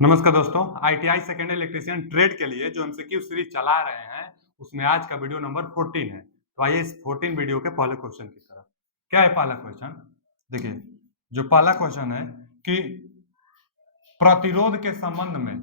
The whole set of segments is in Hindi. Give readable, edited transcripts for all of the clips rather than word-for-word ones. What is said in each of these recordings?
नमस्कार दोस्तों, आईटीआई सेकेंड इलेक्ट्रीशियन ट्रेड के लिए जो एमसीक्यू सीरीज चला रहे हैं, उसमें आज का वीडियो नंबर 14 है। तो आइए इस 14 वीडियो के पहले क्वेश्चन की तरफ। क्या है पहला क्वेश्चन? देखिए, जो पहला क्वेश्चन है कि प्रतिरोध के संबंध में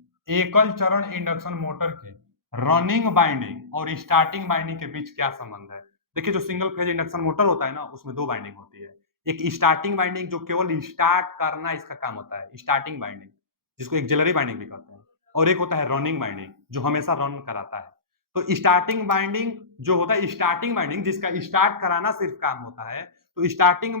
एकल चरण इंडक्शन मोटर के रनिंग वाइंडिंग और स्टार्टिंग वाइंडिंग के बीच क्या संबंध है? देखिए, जो सिंगल फेज इंडक्शन मोटर होता है ना, उसमें दो वाइंडिंग होती है। एक स्टार्टिंग वाइंडिंग जो केवल स्टार्ट करना इसका काम होता है, स्टार्टिंग वाइंडिंग, जिसको एक्सिलरी वाइंडिंग भी कहते हैं। और एक होता है रनिंग वाइंडिंग, जो हमेशा रन कराता है। तो स्टार्टिंग वाइंडिंग जो होता है, स्टार्टिंग वाइंडिंग जिसका स्टार्ट कराना सिर्फ काम होता है, तो स्टार्टिंग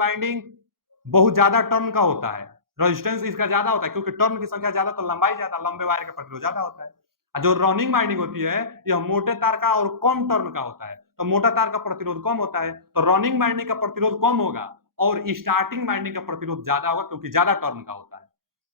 वाइंडिंग बहुत ज्यादा टर्न का होता है। रेजिस्टेंस इसका ज्यादा होता है, क्योंकि टर्न की संख्या ज्यादा तो लंबाई ज्यादा, लंबे वायर का प्रतिरोध ज्यादा होता है। जो रनिंग वाइंडिंग होती है, यह मोटे तार का और कम टर्न का होता है, तो मोटा तार का प्रतिरोध कम होता है, तो रनिंग वाइंडिंग का प्रतिरोध कम होगा और स्टार्टिंग वाइंडिंग का प्रतिरोध ज्यादा होगा, क्योंकि ज्यादा टर्न का होता है।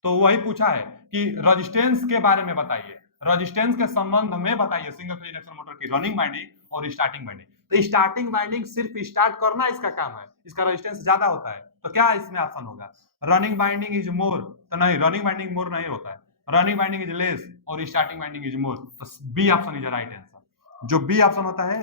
तो वही पूछा है कि रेजिस्टेंस के बारे में बताइए, रेजिस्टेंस के संबंध में बताइए सिंगल फेज इंडक्शन मोटर की रनिंग वाइंडिंग और स्टार्टिंग वाइंडिंग। तो स्टार्टिंग वाइंडिंग सिर्फ स्टार्ट करना इसका काम है, इसका रेजिस्टेंस ज्यादा होता है। तो क्या इसमें ऑप्शन होगा? रनिंग वाइंडिंग इज मोर, तो नहीं, रनिंग वाइंडिंग मोर नहीं होता है। रनिंग वाइंडिंग इज लेस और स्टार्टिंग वाइंडिंग इज मोर। तो B option is right answer. जो बी ऑप्शन होता है,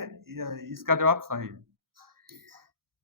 इसका जवाब सही है।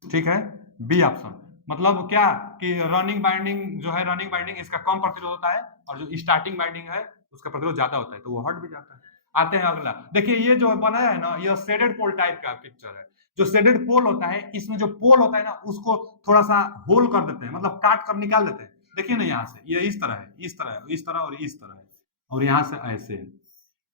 ठीक है, बी ऑप्शन। मतलब क्या कि रनिंग बाइंडिंग जो है, रनिंग बाइंडिंग इसका कम प्रतिरोध होता है और जो स्टार्टिंग बाइंडिंग है उसका प्रतिरोध ज्यादा होता है, तो वो हट भी जाता है। आते हैं अगला। देखिए, ये जो बनाया है ना, ये शेडेड पोल टाइप का पिक्चर है। जो शेडेड पोल होता है, इसमें जो पोल होता है ना, उसको थोड़ा सा होल कर देते हैं, मतलब काट कर निकाल देते हैं। देखिए ना, यहाँ से ये इस तरह है, इस तरह है, इस तरह और इस तरह है, और यहाँ से ऐसे है।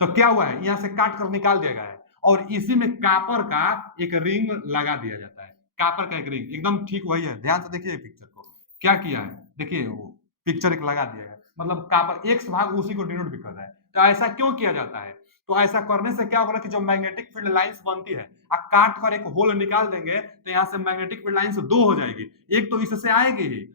तो क्या हुआ है, यहाँ से काट कर निकाल दिया गया है और इसी में कापर का एक रिंग लगा दिया जाता है। कापर का एक रिंग एकदम ठीक वही है। ध्यान से देखिए पिक्चर को, क्या किया है। देखिए, वो पिक्चर एक लगा दिया है, मतलब कापर एक्स भाग उसी को डिनोट भी कर रहा है। तो ऐसा क्यों किया जाता है? तो ऐसा करने से क्या होगा कि जो मैग्नेटिक फील्ड लाइंस बनती है, काट कर एक होल निकाल देंगे तो यहाँ से मैग्नेटिक फील्ड लाइंस दो हो जाएगी। एक तो इससे आएगी ही,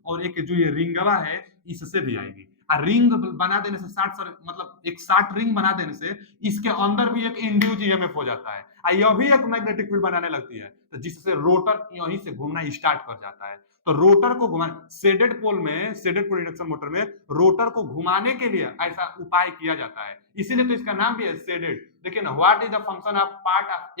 और एक जो ये रिंगला है इससे भी आएगी। रिंग बना देने से 60 मतलब एक 60 रिंग बना देने से इसके अंदर भी एक इंड्यूज ईएमएफ हो जाता है। यह भी एक मैग्नेटिक फील्ड बनाने लगती है, तो जिससे रोटर यहीं से घूमना स्टार्ट कर जाता है। तो रोटर को घुमा, शेडेड पोल में, शेडेड पोल इंडक्शन मोटर में रोटर को घुमाने के लिए ऐसा उपाय किया जाता है, इसीलिए तो इसका नाम भी है शेडेड। देखिए ना, what is the function of part of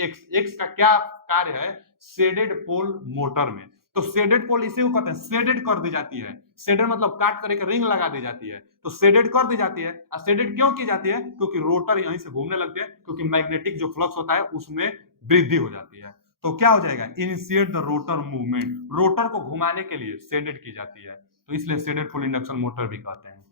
x, x का क्या कार्य है शेडेड पोल मोटर में। तो शेडेड पोल इसी को कहते हैं, शेडेड कर दी जाती है। शेडेड मतलब काट कर एक रिंग लगा दी जाती है, तो शेडेड कर दी जाती है। और शेडेड क्यों की जाती है? क्योंकि रोटर यहीं से घूमने लगते हैं, क्योंकि मैग्नेटिक जो फ्लक्स होता है उसमें वृद्धि हो जाती है। तो क्या हो जाएगा, initiate the rotor movement, rotor को घुमाने के लिए शेडेड की जाती है, तो इसलिए शेडेड पोल इंडक्शन मोटर भी कहते हैं।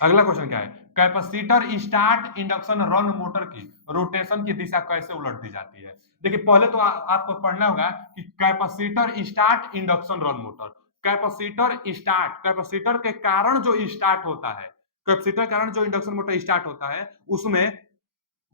अगला क्वेश्चन क्या है? Capacitor start induction run motor की रोटेशन की दिशा कैसे उलट दी जाती है? देखिए, पहले तो आपको पढ़ना होगा कि capacitor start induction run motor, capacitor start, capacitor के कारण जो स्टार्ट होता है, कैपेसिटर के कारण जो इंडक्शन मोटर स्टार्ट होता है, उसमें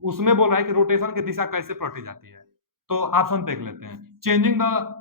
उसमें बोल रहा है कि रोटेशन की दिशा कैसे पलटी जाती है। तो ऑप्शन देख लेते हैं। Changing the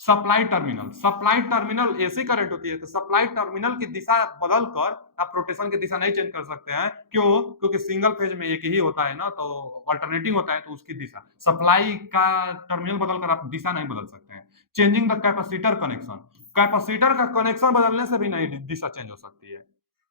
supply terminal, supply terminal AC current होती है, तो सप्लाई टर्मिनल की दिशा बदल कर आप रोटेशन की दिशा नहीं चेंज कर सकते हैं। क्यों? क्योंकि सिंगल फेज में एक ही होता है ना, तो अल्टरनेटिंग होता है, तो उसकी दिशा, सप्लाई का टर्मिनल बदलकर आप दिशा नहीं बदल सकते हैं। Changing the capacitor connection, capacitor का कनेक्शन बदलने से भी नहीं दिशा चेंज हो सकती है।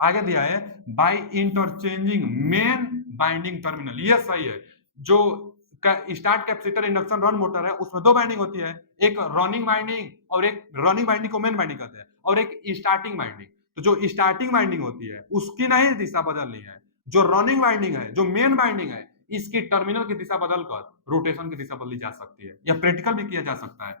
आगे दिया है by interchanging main binding terminal, ये सही है। जो start capacitor induction run motor है, उसमें दो बाइंडिंग होती है, एक रनिंग बाइंडिंग, और एक रनिंग बाइंडिंग को मेन बाइंडिंग कहते हैं, और एक स्टार्टिंग बाइंडिंग। तो जो स्टार्टिंग बाइंडिंग होती है उसकी नहीं दिशा बदलनी है, जो रनिंग बाइंडिंग है, जो मेन बाइंडिंग है, इसकी टर्मिनल की दिशा बदलकर रोटेशन की दिशा बदली जा सकती है, या प्रैक्टिकल भी किया जा सकता है।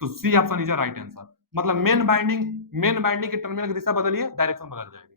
तो C option is right answer. मतलब मेन बाइंडिंग की टर्मिनल की दिशा बदलिए, डायरेक्शन बदल जाएगी।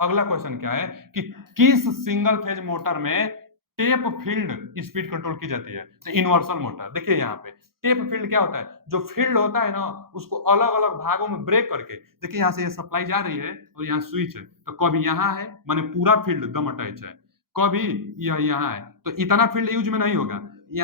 अगला क्वेश्चन क्या है कि किस सिंगल फेज मोटर में टेप फील्ड स्पीड कंट्रोल की जाती है? तो यूनिवर्सल मोटर। देखिए यहाँ पे टेप फील्ड क्या होता है, जो फील्ड होता है ना, उसको अलग अलग भागों में ब्रेक करके, देखिए यहाँ से ये सप्लाई जा रही है और यहाँ स्विच है, तो कभी यहाँ है, माने पूरा फील्ड दम अटैच है, कभी यह यहाँ है, तो इतना फील्ड यूज में नहीं होगा।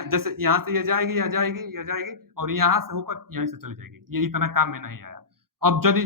जैसे यहाँ से ये जाएगी, यह जाएगी, यह जाएगी, और यहाँ से होकर यहीं से चली जाएगी, ये इतना काम में नहीं आया। अब यदि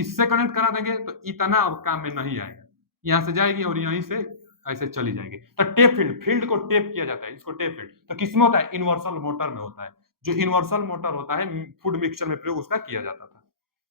इससे कनेक्ट करा देंगे तो इतना अब काम में नहीं आएगा, यहाँ से जाएगी और यहीं से ऐसे चली जाएगी। तो टेप फील्ड, फील्ड को टेप किया जाता है, इसको टेप फील्ड तो किसमें होता है? यूनिवर्सल मोटर में होता है। जो यूनिवर्सल मोटर होता है, फूड मिक्सचर में प्रयोग उसका किया जाता था।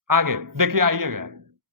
आगे देखिए, आइएगा,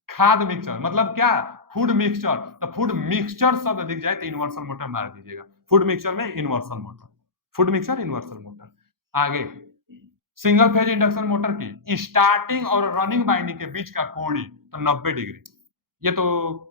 खाद मिक्सचर मतलब क्या? फूड मिक्सचर, तो फूड मिक्सचर शब्द दिख जाए तो इन्वर्सल मोटर मार दीजिएगा। फूड मिक्सचर में universal motor, food mixture universal motor. आगे सिंगल फेज इंडक्शन मोटर की स्टार्टिंग और रनिंग वाइंडिंग के बीच का कोण तो 90 डिग्री। ये तो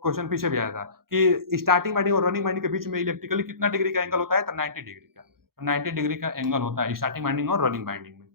क्वेश्चन पीछे भी आया था कि स्टार्टिंग वाइंडिंग और रनिंग वाइंडिंग के बीच में इलेक्ट्रिकली कितना डिग्री का एंगल होता है, तो 90 डिग्री का। 90 डिग्री का एंगल होता है स्टार्टिंग वाइंडिंग और रनिंग वाइंडिंग में।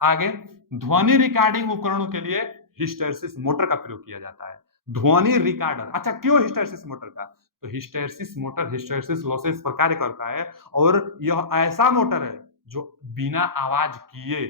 आगे ध्वनि रिकॉर्डिंग उपकरणों के लिए हिस्टैरिसीस मोटर का प्रयोग किया जाता है। ध्वनि रिकॉर्डर, अच्छा क्यों हिस्टैरिसीस मोटर का? तो हिस्टैरिसीस मोटर हिस्टैरिसीस लॉसेस पर कार्य करता है और यह ऐसा मोटर है जो बिना आवाज किए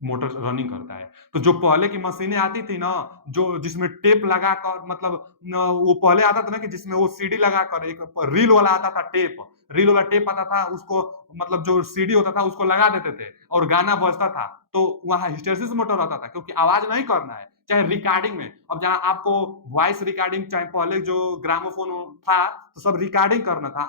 मोटर रनिंग करता है। तो जो पहले की मशीनें आती थी ना, जो जिसमें टेप लगाकर, मतलब वो पहले आता था ना कि जिसमें वो सीडी लगाकर, एक रील वाला आता था टेप, रील वाला टेप आता था, उसको मतलब जो सीडी होता था उसको लगा देते थे और गाना बजता था। तो वहां हिस्टैरिसीस मोटर आता था क्योंकि आवाज नहीं करना है, चाहे रिकॉर्डिंग में। अब जहां आपको वॉइस रिकॉर्डिंग, चाहे पहले जो ग्रामोफोन था तो सब रिकॉर्डिंग करना था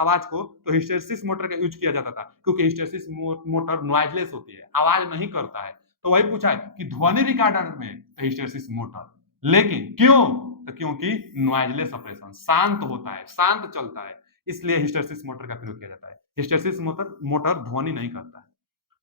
आवाज को, तो हिस्टैरिसीस मोटर का यूज किया जाता था क्योंकि हिस्टैरिसीस मोटर नॉइजलेस होती है, आवाज नहीं करता है। तो वही पूछा है कि ध्वनि रिकॉर्डर में हिस्टैरिसीस मोटर, लेकिन क्यों? तो क्योंकि नॉइजलेस ऑपरेशन, शांत होता है, शांत चलता है, इसलिए हिस्टैरिसीस मोटर का प्रयोग किया जाता है। हिस्टैरिसीस मोटर ध्वनि नहीं करता है,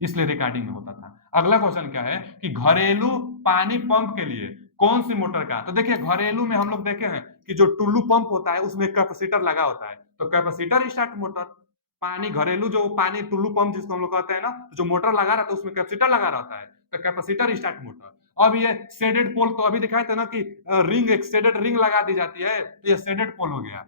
इसलिए रिकॉर्डिंग में होता था। अगला क्वेश्चन क्या है कि घरेलू पानी पंप के लिए कौन सी मोटर का? तो देखिए घरेलू में हम लोग देखे हैं कि जो टुल्लू पंप होता है उसमें कैपेसिटर लगा होता है, तो कैपेसिटर स्टार्ट मोटर। पानी घरेलू जो पानी टुल्लू पंप जिसको हम लोग कहते हैं ना, जो मोटर लगा रहता है उसमें कैपेसिटर लगा रहता है, तो कैपेसिटर स्टार्ट मोटर। अब ये शेडेड पोल तो अभी दिखाए थे ना कि रिंग, एक शेडेड रिंग लगा दी जाती है, तो ये शेडेड पोल हो गया,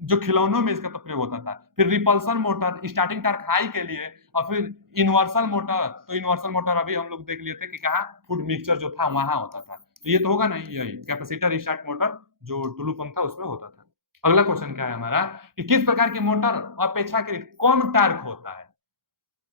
जो खिलौनों में इसका तो प्रयोग होता था। फिर repulsion motor starting torque high के लिए, और फिर इन्वर्सल मोटर, तो इन्वर्सल मोटर अभी हम लोग देख लिए थे कि कहा फूड मिक्सचर जो था वहां होता था, तो ये तो होगा नहीं, यही कैपेसिटर स्टार्ट मोटर जो टुल्लू पंप था उसमें होता था। अगला क्वेश्चन क्या है हमारा कि किस प्रकार की मोटर अपेक्षाकृत कम टार्क होता है?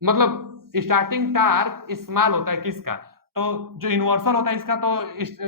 मतलब स्टार्टिंग टार्क स्मॉल होता है किसका? तो जो इन्वर्सल होता है इसका तो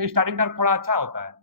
स्टार्टिंग टार्क थोड़ा अच्छा होता है।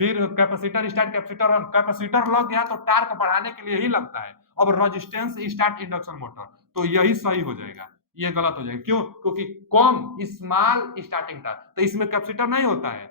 फिर कैपेसिटर स्टार्ट, कैपेसिटर लग गया तो टार्क बढ़ाने के लिए ही लगता है। अब रेजिस्टेंस स्टार्ट इंडक्शन मोटर, तो यही सही हो जाएगा, ये गलत हो जाएगा। क्यों? क्योंकि कम स्मॉल स्टार्टिंग टार्क, तो इसमें कैपेसिटर नहीं होता है।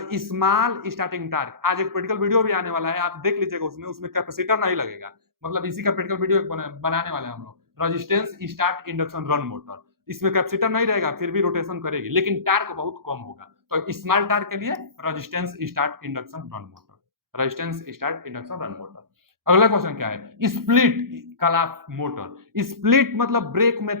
स्मॉल स्टार्टिंग टार्क, आज एक प्रैक्टिकल वीडियो भी आने वाला है, आप देख लीजिएगा, उसमें उसमें कैपेसिटर नहीं लगेगा। मतलब इसी का प्रैक्टिकल वीडियो बनाने वाले हैं हम लोग, resistance start induction run motor. इसमें कैपेसिटर नहीं रहेगा, फिर भी रोटेशन करेगी, लेकिन टार्क बहुत कम होगा। तो स्मॉल टार्क के लिए resistance start induction run motor, resistance start induction run motor. अगला क्वेश्चन क्या है? स्प्लिट कलाफ मोटर। स्प्लिट मतलब ब्रेक में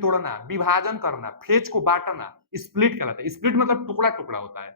तोड़ना, विभाजन करना, फेज को बांटना, स्प्लिट कहलाता है। स्प्लिट मतलब टुकड़ा टुकड़ा होता है।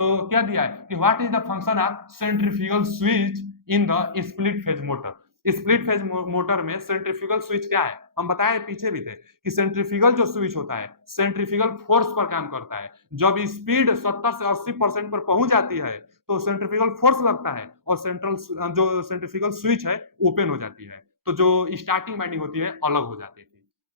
तो क्या दिया है कि what is the function of centrifugal switch in the split phase motor? Split phase motor में सेंट्रीफ्यूगल स्विच क्या है? हम बताए पीछे भी थे कि सेंट्रीफ्यूगल जो स्विच होता है सेंट्रीफ्यूगल फोर्स पर काम करता है। जब स्पीड 70 से 80% पर पहुंच जाती है तो सेंट्रीफ्यूगल फोर्स लगता है और सेंट्रल जो सेंट्रीफ्यूगल स्विच है ओपन हो जाती है, तो जो स्टार्टिंग वाइंडिंग होती है अलग हो जाती थी।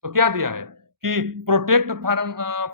तो क्या दिया है कि प्रोटेक्ट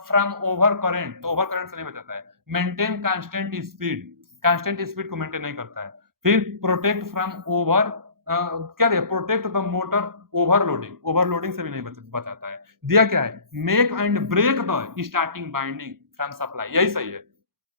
फ्रॉम ओवर करंट, तो ओवर करंट से नहीं बचाता है। Maintain constant speed, constant speed को मेंटेन नहीं करता है। फिर प्रोटेक्ट फ्रॉम ओवर, क्या दिया? Protect the motor overloading, overloading से भी नहीं बचाता है। दिया क्या है? Make and break the starting binding from supply, यही सही है।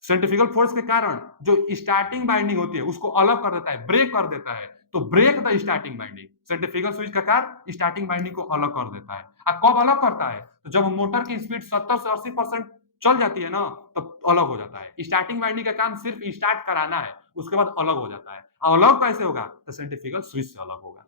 सेंट्रीफ्यूगल फोर्स के कारण जो स्टार्टिंग बाइंडिंग होती है उसको अलग कर देता है, ब्रेक कर देता है। तो break the starting binding, centrifugal switch का कार्य स्टार्टिंग बाइंडिंग को अलग कर देता है। अब कब अलग करता है? तो जब मोटर की स्पीड 70 से 80% चल जाती है ना, तब अलग हो जाता है। स्टार्टिंग बाइंडिंग का काम सिर्फ स्टार्ट कराना है, उसके बाद अलग हो जाता है। अलग कैसे होगा? तो सेंट्रीफ्यूगल स्विच से अलग होगा।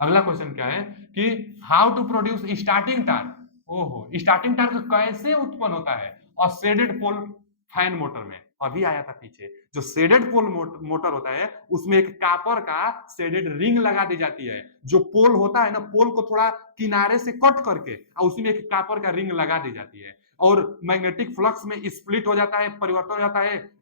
अगला क्वेश्चन क्या है कि how to produce starting torque? ओहो, स्टार्टिंग टार्क कैसे उत्पन्न होता है? और शेडेड पोल फैन मोटर में अभी आया था पीछे, जो शेडेड पोल मोटर होता है उसमें एक कापर का शेडेड रिंग लगा दी जाती है। जो पोल होता है ना, पोल को थोड़ा किनारे से कट करके और उसी में एक कापर का रिंग लगा दी जाती है और मैग्नेटिक फ्लक्स में स्प्लिट हो जाता है, परिवर्तन हो जाता है,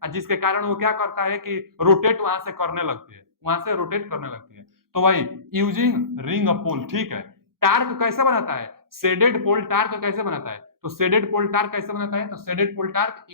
जिसके कारण वो क्या करता है कि रोटेट वहां से करने लगती है, वहां से रोटेट करने लगती है। तो भाई यूजिंग रिंग ऑफ पोल, ठीक है। टार्क कैसे बनाता है? शेडेड पोल टार्क कैसे बनाता है? तो शेडेड पोल टार्क कैसे बनाता है? तो shaded pole torque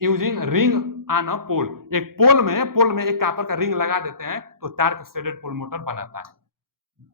using ring on a pole, एक पोल में एक कापर का रिंग लगा देते हैं तो टार्क शेडेड पोल मोटर बनाता है।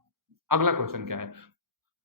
अगला क्वेश्चन क्या है?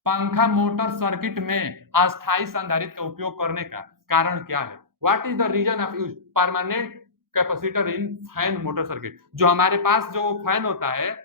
पंखा मोटर सर्किट में अस्थायी संधारित्र का उपयोग करने का कारण क्या है? What is the reason of use permanent capacitor in fan motor circuit. जो हमारे पास जो फैन होता है,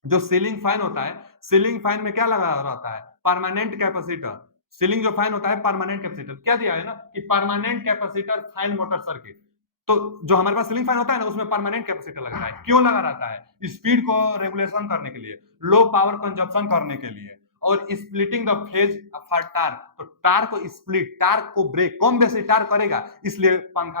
जो सीलिंग फैन होता है, सीलिंग फैन में क्या लगा रहता है? Permanent capacitor. सीलिंग जो फैन होता है परमानेंट कैपेसिटर, क्या दिया है ना कि permanent capacitor fan motor circuit. तो जो हमारे पास सीलिंग फैन होता है ना, उसमें परमानेंट कैपेसिटर लगा है। क्यों लगा रहता है? स्पीड को रेगुलेशन करने के लिए, लो पावर कंजप्शन करने के लिए, और splitting the phase for torque. तो टार्क को स्प्लिट, टार्क को ब्रेक, कम बेसी टार्क करेगा, इसलिए पंखा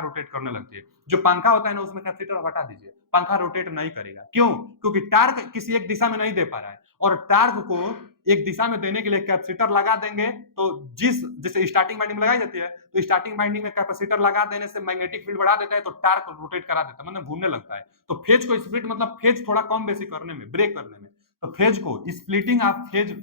रोटेट करने लगती है। जो पंखा होता है ना, उसमें कैपेसिटर हटा दीजिए, पंखा रोटेट नहीं करेगा। क्यों? क्योंकि टार्क किसी एक दिशा में नहीं दे पा रहा है, और टार्क को एक दिशा में देने के लिए कैपेसिटर लगा देंगे। तो जैसे स्टार्टिंग वाइंडिंग में लगाई जाती है, तो स्टार्टिंग वाइंडिंग में कैपेसिटर लगा देने से मैग्नेटिक फील्ड बढ़ा देता है, तो टार्क रोटेट करा देता है, मतलब घूमने लगता है। तो फेज को स्प्लिट मतलब फेज थोड़ा कम बेसी करने में, ब्रेक करने में। तो फेज को splitting of phase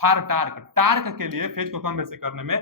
for torque, torque के लिए फेज को कम बेसी करने में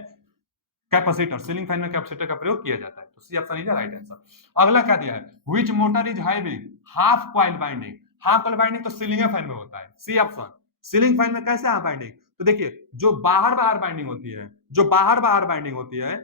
कैपेसिटर, सीलिंग फैन में कैपेसिटर का प्रयोग किया जाता है। तो C option is the right answer. अगला क्या दिया है? Which motor is having half coil binding. Half coil binding तो सीलिंग फैन में होता है। C option. सीलिंग फैन में कैसे हाफ बाइंडिंग? तो देखिए, जो बाहर बाहर बाइंडिंग होती है, जो बाहर बाहर बाइंडिंग होती है,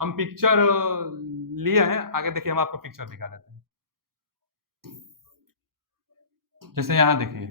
हम पिक्चर लिए हैं, आगे देखिए, हम आपको पिक्चर दिखा देते हैं। जैसे यहां देखिए,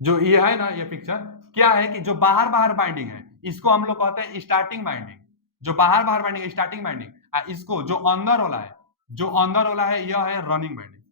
जो ये है ना, ये पिक्चर क्या है कि जो बाहर बाहर बाइंडिंग है, इसको हम लोग कहते हैं स्टार्टिंग बाइंडिंग। जो बाहर बाहर बाइंडिंग स्टार्टिंग बाइंडिंग, इसको जो अंदर वाला है, जो अंदर वाला है, यह है रनिंग बाइंडिंग।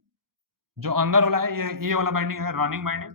जो अंदर वाला है, ये वाला बाइंडिंग है रनिंग बाइंडिंग,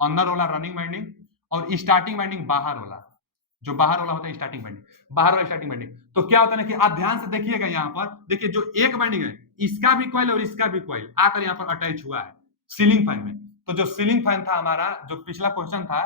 अंदर वाला रनिंग बाइंडिंग, और स्टार्टिंग बाइंडिंग बाहर वाला। जो बाहर वाला होता है स्टार्टिंग बाइंडिंग, बाहर वाला स्टार्टिंग बाइंडिंग। तो क्या होता है ना कि आप ध्यान से देखिएगा, यहाँ पर देखिए, जो एक बाइंडिंग है, इसका भी कॉइल और इसका भी कॉइल आकर यहाँ पर अटैच हुआ है सीलिंग फैन में। तो जो सीलिंग फैन था हमारा, जो पिछला क्वेश्चन था,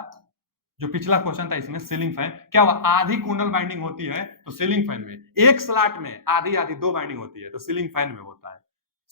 जो पिछला क्वेश्चन था, इसमें सीलिंग फैन क्या हुआ? आधी कुंडल बाइंडिंग होती है, तो सीलिंग फैन में एक स्लॉट में आधी आधी दो बाइंडिंग होती है, तो सीलिंग फैन में होता है।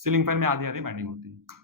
सीलिंग फैन में आधी आधी बाइंडिंग होती है।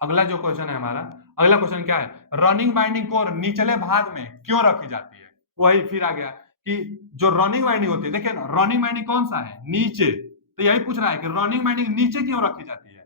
अगला जो क्वेश्चन है हमारा, अगला क्वेश्चन क्या है? रनिंग बाइंडिंग कोर निचले भाग में क्यों रखी जाती है? वही फिर आ गया कि जो रनिंग बाइंडिंग होती है, देखिए ना, रनिंग बाइंडिंग कौन सा है? नीचे। तो यही पूछ रहा है कि रनिंग बाइंडिंग नीचे क्यों रखी जाती है।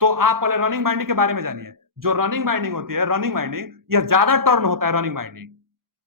तो आप पहले रनिंग बाइंडिंग के बारे में जानिए। जो रनिंग बाइंडिंग होती है, रनिंग बाइंडिंग, यह ज्यादा टर्न होता है। रनिंग बाइंडिंग,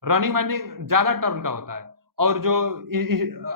रनिंग बाइंडिंग ज्यादा टर्न का होता है। और जो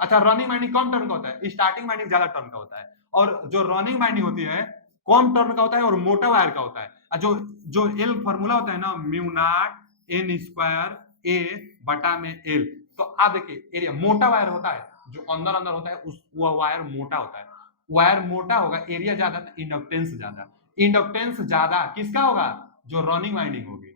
अच्छा, रनिंग बाइंडिंग कम टर्न का होता है, स्टार्टिंग बाइंडिंग ज्यादा टर्न का होता है। और जो रनिंग बाइंडिंग होती है, कम टर्न का होता है और मोटा वायर का होता है। जो जो एल फॉर्मूला होता है ना, म्यू नॉट एन स्क्वायर ए बटा में एल। तो आप देखिए, एरिया मोटा वायर होता है, जो अंदर अंदर होता है, उस वह वायर मोटा होता है। वायर मोटा होगा, एरिया ज्यादा, तो इंडक्टेंस ज्यादा। इंडक्टेंस ज्यादा किसका होगा? जो रनिंग बाइंडिंग होगी।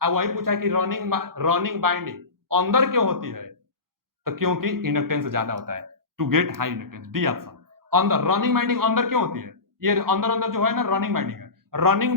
अब वही पूछा कि रनिंग बाइंडिंग अंदर क्यों होती है? तो क्योंकि इंडक्टेंस ज्यादा होता है, to get high inductance. D option. अंदर रनिंग बाइंडिंग अंदर क्यों होती है? ये अंदर अंदर जो है ना, रनिंग बाइंडिंग है। रनिंग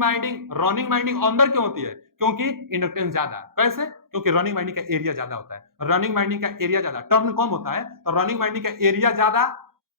बाइंडिंग अंदर क्यों होती है? क्योंकि इंडक्टेंस ज्यादा। कैसे? क्योंकि रनिंग बाइंडिंग का एरिया ज्यादा होता है। रनिंग बाइंडिंग का एरिया ज्यादा, टर्न कम होता है, तो रनिंग बाइंडिंग का एरिया ज्यादा।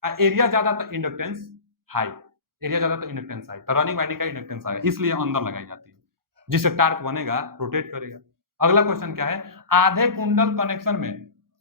एरिया ज्यादा तो इंडक्टेंस हाई, एरिया ज्यादा तो इंडक्टेंस हाई, तो रनिंग बाइंडिंग का इंडक्टेंस हाई, इसलिए अंदर लगाई जाती है, जिससे टार्क बनेगा, रोटेट करेगा। अगला क्वेश्चन क्या है? आधे कुंडल कनेक्शन में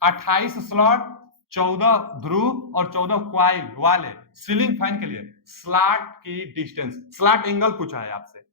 28 स्लॉट, 14 ध्रुव और 14 क्वाइल वाले सीलिंग फैन के लिए स्लॉट की डिस्टेंस, स्लॉट एंगल पूछा है आपसे।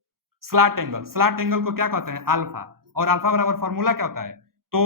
स्लॉट एंगल, स्लॉट एंगल को क्या कहते हैं? अल्फा। और अल्फा बराबर फॉर्मूला क्या होता है? तो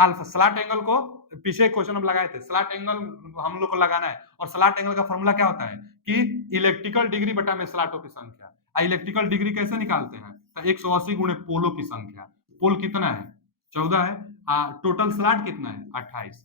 अल्फा, स्लॉट एंगल को पीछे क्वेश्चन हम लगाए थे, स्लॉट एंगल हम लोग को लगाना है, और स्लॉट एंगल का फॉर्मूला क्या होता है कि इलेक्ट्रिकल डिग्री बटा में स्लॉटों की संख्या। इलेक्ट्रिकल डिग्री कैसे निकालते हैं? तो 180 गुणे पोलो की संख्या। पोल कितना है? 14 है। टोटल स्लॉट कितना है? 28।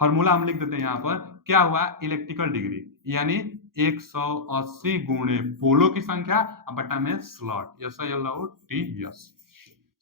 फॉर्मूला हम लिख देते हैं यहाँ पर, क्या हुआ? इलेक्ट्रिकल डिग्री, यानी 180 गुणे पोलो की संख्या बटा में स्लॉट, SILOT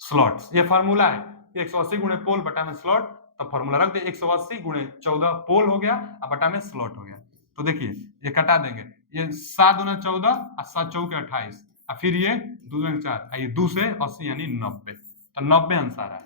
स्लॉट्स, ये फॉर्मूला है। 180 गुणे पोल बटा में स्लॉट, तो फॉर्मूला रख दे, 180 गुणे 14 पोल हो गया, अब बटा में स्लॉट हो गया। तो देखिए, ये कटा देंगे, ये 7 दूना 14 और 7 चौके 28, और फिर ये 2 दूना 4, ये 2 से 80 यानी 90। तो 90 आंसर है।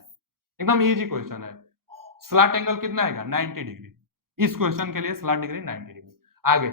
एकदम इजी क्वेश्चन है। स्लॉट एंगल कितना है? 90 डिग्री। इस क्वेश्चन के लिए स्लॉट डिग्री 90 डिग्री। आगे,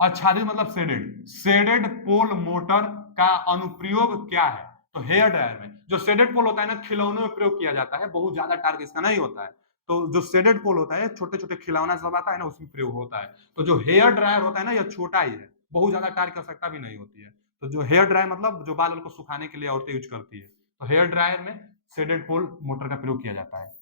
आच्छादित मतलब शेडेड, शेडेड पोल मोटर का अनुप्रयोग क्या है? तो हेयर ड्रायर में जो शेडेड पोल होता है ना, खिलौनों में प्रयोग किया जाता है, बहुत ज्यादा टार्क इसका नहीं होता है। तो जो शेडेड पोल होता है, छोटे छोटे खिलौना सब आता है ना, उसमें प्रयोग होता है। तो जो हेयर ड्रायर होता है ना, यह छोटा ही है, बहुत ज्यादा टार्क की आवश्यकता भी नहीं होती है। तो जो हेयर ड्रायर मतलब जो बाल को सुखाने के लिए औरतें यूज करती है, तो हेयर ड्रायर में शेडेड पोल मोटर का प्रयोग किया जाता है।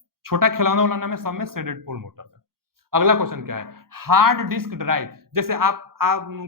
छोटा खिलौना उलाना में सब में शेडेड पोल मोटर का। अगला क्वेश्चन क्या है, हार्ड डिस्क ड्राइव, जैसे आप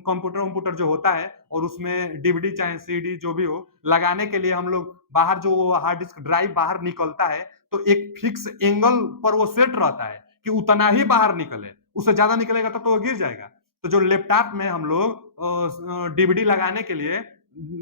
कंप्यूटर जो होता है और उसमें डीवीडी चाहे सीडी जो भी हो लगाने के लिए हम लोग बाहर जो हार्ड डिस्क ड्राइव बाहर निकलता है तो एक फिक्स एंगल पर वो सेट रहता है कि उतना ही बाहर निकले, उससे ज्यादा निकलेगा तो वो गिर जाएगा। तो जो लैपटॉप में हम लोग डीवीडी लगाने के लिए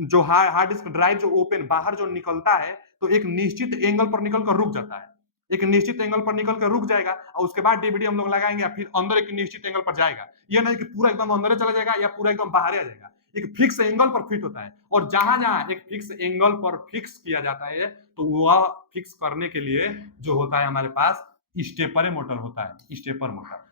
जो हार्ड डिस्क ड्राइव जो ओपन बाहर जो निकलता है तो एक निश्चित एंगल पर निकल कर रुक जाता है, एक निश्चित एंगल पर निकल कर रुक जाएगा और उसके बाद डीवीडी हम लोग लगाएंगे फिर अंदर एक निश्चित एंगल पर जाएगा। ये नहीं कि पूरा एकदम अंदर चला जाएगा या पूरा एकदम बाहर आ जाएगा, एक फिक्स एंगल पर फिट होता है और जहां जहां एक फिक्स एंगल पर फिक्स किया जाता है तो वह फिक्स करने के लिए जो होता है हमारे पास स्टेपर मोटर होता है, स्टेपर मोटर।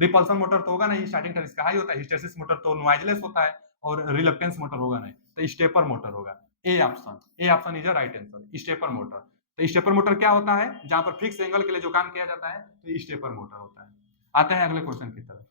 रिपल्सन मोटर तो होगा नहीं, स्टार्टिंग टॉर्क इसका हाई होता है, हिस्टेरिसिस मोटर तो नॉइजलेस होता है और रिलक्टेंस मोटर होगा नहीं, तो स्टेपर मोटर होगा। A option is right answer, stepper motor. तो स्टेपर मोटर क्या होता है, जहां पर फिक्स एंगल के लिए जो काम किया जाता है तो स्टेपर मोटर होता है। आते हैं अगले क्वेश्चन की तरफ।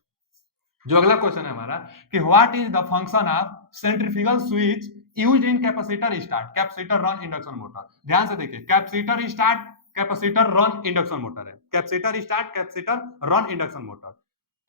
जो अगला क्वेश्चन है हमारा कि what is the function of centrifugal switch used in capacitor start capacitor run induction motor. ध्यान से देखिए, capacitor start capacitor run induction motor है, capacitor start capacitor run induction motor.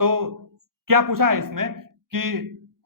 तो क्या पूछा है इसमें कि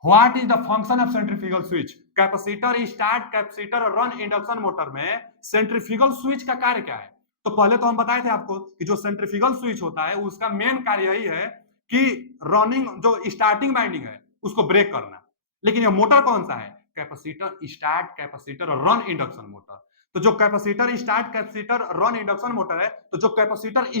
what is the function of centrifugal switch, capacitor start capacitor run induction motor में सेंट्रीफ्यूगल स्विच का कार्य क्या है। तो पहले तो हम बताए थे आपको कि जो सेंट्रीफ्यूगल स्विच होता है उसका मेन कार्य यही है कि रनिंग जो स्टार्टिंग बाइंडिंग है उसको ब्रेक करना। लेकिन ये मोटर कौन सा है, capacitor start capacitor run induction motor. तो जो capacitor start capacitor run induction motor है तो जो कैपेसिटर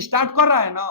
स्टार्ट कर रहा है ना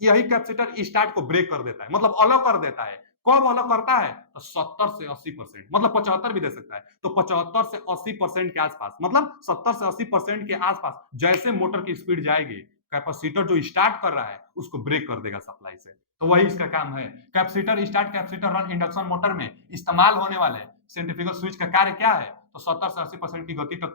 यही कैपेसिटर स्टार्ट को ब्रेक कर देता है, मतलब अलग कर देता है। कब अलग करता है तो 70 से 80%, मतलब 75 भी दे सकता है, तो 75 से 80% के आसपास, मतलब 70 से 80% के आसपास जैसे मोटर की स्पीड जाएगी कैपेसिटर जो स्टार्ट कर रहा है उसको ब्रेक कर देगा सप्लाई से। तो वही इसका काम है। Capacitor start capacitor run induction motor में इस्तेमाल होने वाले सेंट्रीफ्यूगल स्विच का कार्य क्या है, तो 70 से 80% की गति तक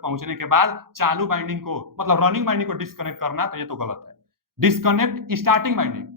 पहुंचने के बाद चालू बाइंडिंग को, मतलब रनिंग बाइंडिंग को डिस्कनेक्ट करना, तो ये तो गलत है। Disconnect starting binding,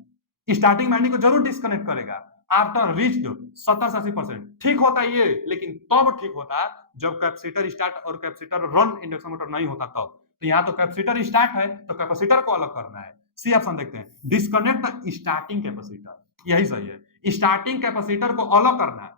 starting binding को जरूर डिस्कनेक्ट करेगा आफ्टर रीच्ड 70 से 80%। ठीक होता है ये, लेकिन तब ठीक होता जब कैपेसिटर स्टार्ट और कैपेसिटर रन इंडक्शन मोटर नहीं होता तब। तो यहाँ तो कैपेसिटर स्टार्ट है तो कैपेसिटर को अलग करना है। सी ऑप्शन देखते हैं, डिस्कनेक्ट द स्टार्टिंग कैपेसिटर, यही सही है। स्टार्टिंग कैपेसिटर को अलग करना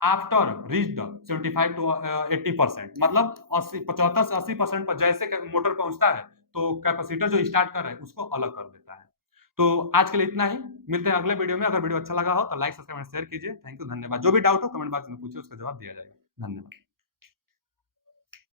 आफ्टर रीच्ड 75 टू 80%, मतलब 75 से 80% पर जैसे मोटर पहुंचता है तो कैपेसिटर जो स्टार्ट कर रहा है उसको अलग कर देता है। तो आज के लिए इतना ही, मिलते हैं अगले वीडियो में। अगर वीडियो अच्छा लगा हो तो लाइक सब्सक्राइब शेयर कीजिए। थैंक यू, धन्यवाद। जो भी डाउट हो कमेंट बॉक्स में पूछिए, उसका जवाब दिया जाएगा। धन्यवाद।